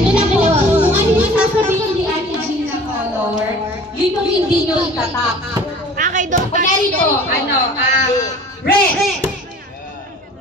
ano na po, kung ano yung sasabihin ni Ate Jean na color, yun yung hindi nyo itatap. Okay, don't touch. Kunyari po, red,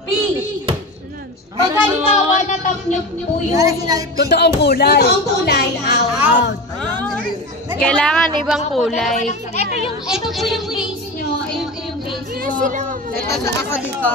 pink. Pagka itawa na tap nyo po yung Totoong kulay. totoong kulay, out. Kailangan ibang kulay. Ito po yung base nyo, yung base nyo. Ito sa ako dito.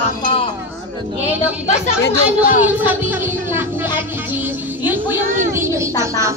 Yellow. Basta kung ano yung sabihin ni Ate Jean, yun po yung hindi nyo itatap.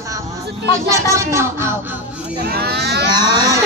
Pag natap nyo, out. Yan.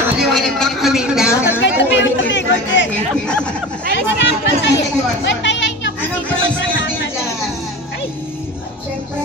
Maliwanag bang kuminda? Kahit tabi, konti. Bantayan nyo. Anong price natin dyan? Siyempre,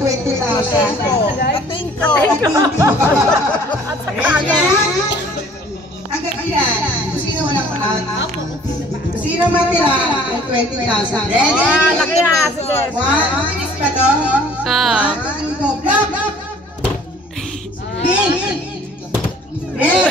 20,000 po. Kating ko. Hanggang ilan? Kung sino walang out? Kung sino matira, ay 20,000. Ready? Laki na. Sige. Bilis ba to? One, go. Block! Pink! Red!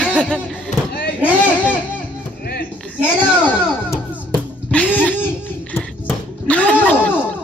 Red! Yellow! Pink! Blue!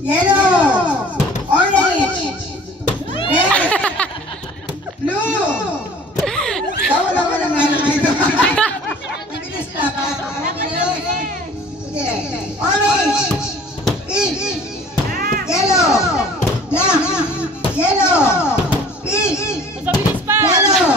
Yellow! Orange! Red! Blue! Wala mo lang nga ito. Bibilis na ba? Okay. Orange! Pink! Yellow! Black! Yellow! Pink! Yellow!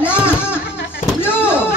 Black! Blue!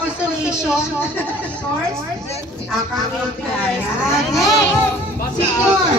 Constellation. Course. Kami pinaya. Senior.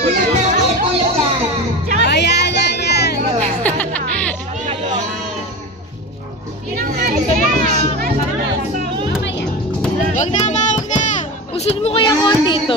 Kuya Mary, Kuya Dan. Ayan, ayan. Wag na, wag na. Usod mo kaya konti ito.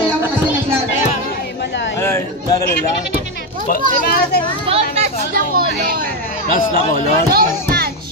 Gagawin lang. Don't touch the color. That's the color. Don't touch.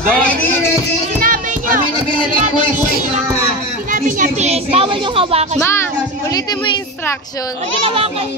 Ready? Sinabi niyo. Kami nag-request Sinabi niya, Pink. Bawal yung hawakan. Ma, ulitin mo yung instruction. Pag hinawakan.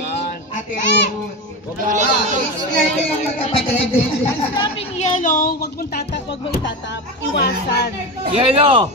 Ate Ruth. Iskerte yung magkapatid. Sabing yellow, wag mo itatap. Iwasan. Yellow!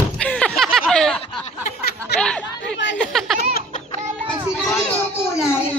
Pag sinabi yung kulay,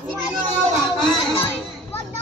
hindi nyo hawakan.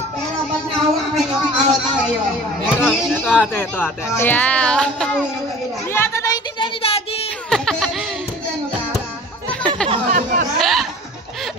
Pero pag nahawakan nyo, out kayo. Ready? Ito ate, ito ate. Yeah. Hindi yata naiintindihan ni Daddy.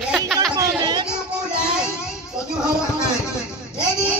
Ready yung kulay, huwag yung hawakan. Ready?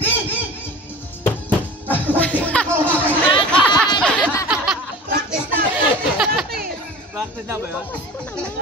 Pink! Huwag yung hawakan. Practice na. Practice na ba yun?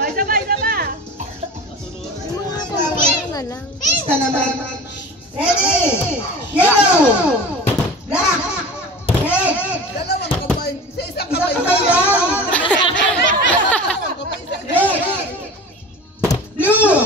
Isa ba? Na lang. Basta naman. Ready? Yellow! Black! Red! Dalawang kamay. Isang kamay lang. Red! Blue!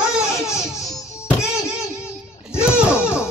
Orange! Pink! Blue!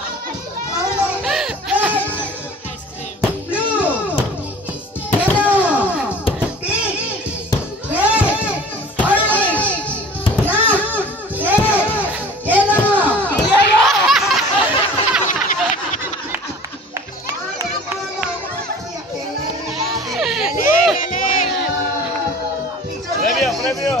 Preview!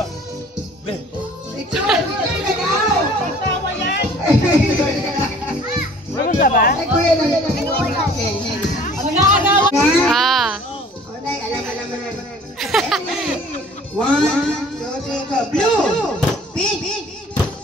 One, two, three, go. Blue, pink,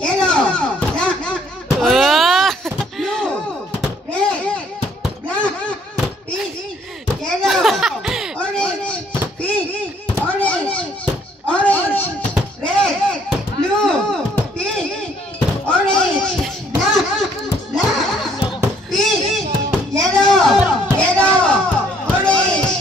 yellow, black, blue, red, black, pink, yellow, orange, pink, orange, red, blue, pink, orange, black, pink, yellow, orange,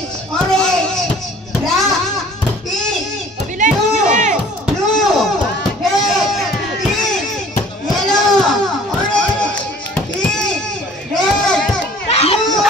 black, pink, blue, red, pink, yellow, orange, pink, red, blue.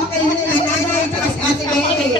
Okay, nanay, taas ate May.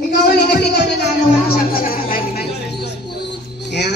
Ikaw ulit kasi ikaw nanalo mo siya pala. Yan.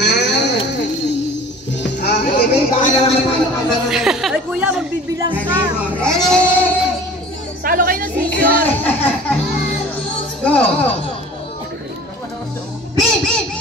Okay, May, baka naman Ay, kuya, magbibilang ka. Ready? Talo kayo ng senior. Go. Pink,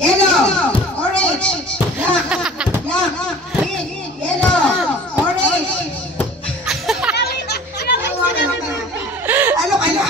yellow, orange, black, pink, yellow, orange. Ano ka na?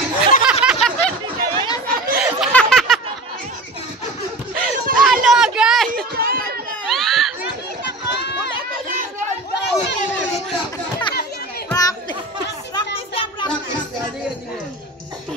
Talo agad!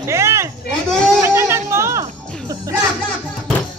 Ready? Black,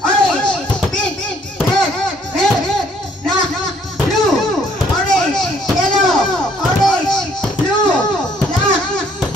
orange, pink, red, black, blue, orange, yellow, orange, blue, black,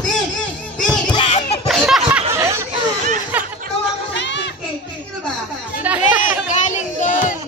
pink. Ano ba? Galing doon.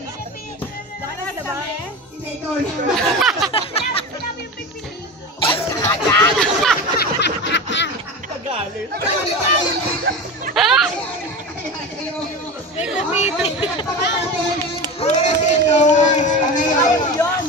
Hindi, ikaw ulit.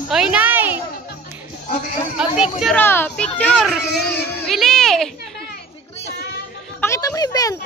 Oy, Nay! Oh, picture oh! Picture! Bili! Pakita mo yung 20!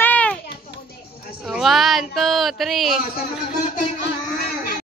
1, 2, 3. Sa mga batang